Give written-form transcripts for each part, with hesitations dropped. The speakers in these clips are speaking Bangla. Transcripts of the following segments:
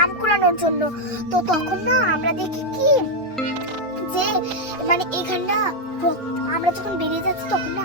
আম কুড়ানোর জন্য। তো তখন না আমরা দেখি কি যে মানে এখানটা আমরা যখন বেরিয়ে যাচ্ছি তখন না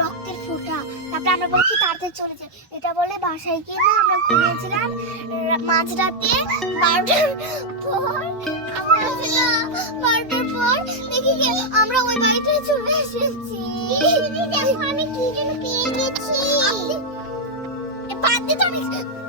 রক্তের ফোঁটা। তারপরে আমরা বলি কি তাড়াতাড়ি চলে যাই। এটা বলে বাসায় গিয়ে না আমরা ঘুমিয়েছিলাম মাঝরাতে 12টার পর। দেখি কি আমরা ওই বাড়িতে চলে এসেছি। আমি কি যেন পেয়ে গেছি। বাদ তো অনেক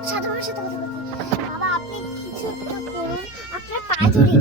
সাধু বাবার সাথে কথা বলছি। বাবা আপনি কিছু একটা করুন, আপনার পা ধরি।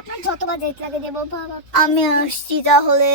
আপনার যতবার যাইতে লাগে দেবো বাবা। আমি আসছি তাহলে।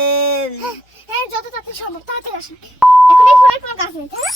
হ্যাঁ যত তাড়াতাড়ি সম্ভব তাড়াতাড়ি আসুন। এখন এই ফোনের কোনো কাজ নেই। হ্যাঁ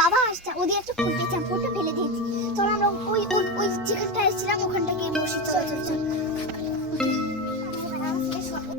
বাবা আসছে, ওদের একটা ফুল দিয়েছিলাম, ফুলটা ফেলে দিয়েছি। চলো আমরা ওই ওই যেখানটা এসেছিলাম ওখানটা গিয়ে বসি। চল চল চল।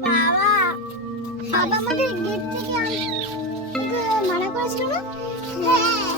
বাবা বাবা আমাদের গেট থেকে মানা করেছিল না? হ্যাঁ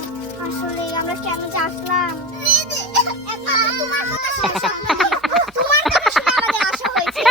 আসলে আমরা কেন যে আসলাম তোমার কথা তোমার কথা শুনে আমাদের আসা হয়েছে।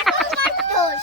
এখন তোমার দোষ।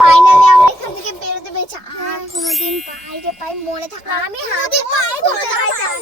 ফাইনালি আমরা এখান থেকে বেরোতে পেরেছি। আর কোনোদিন বাইরে পাই মনে থাকা আমি হাতে পায়ে ধরতে পারতাম।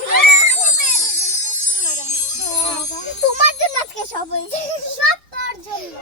তোমার জন্য আজকে সব হয়েছে, সব তোর জন্য।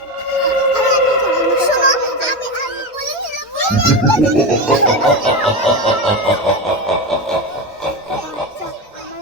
শোনো আমি বলেছিলাম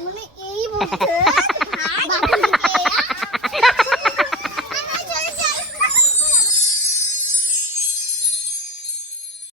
মানে এই বলতে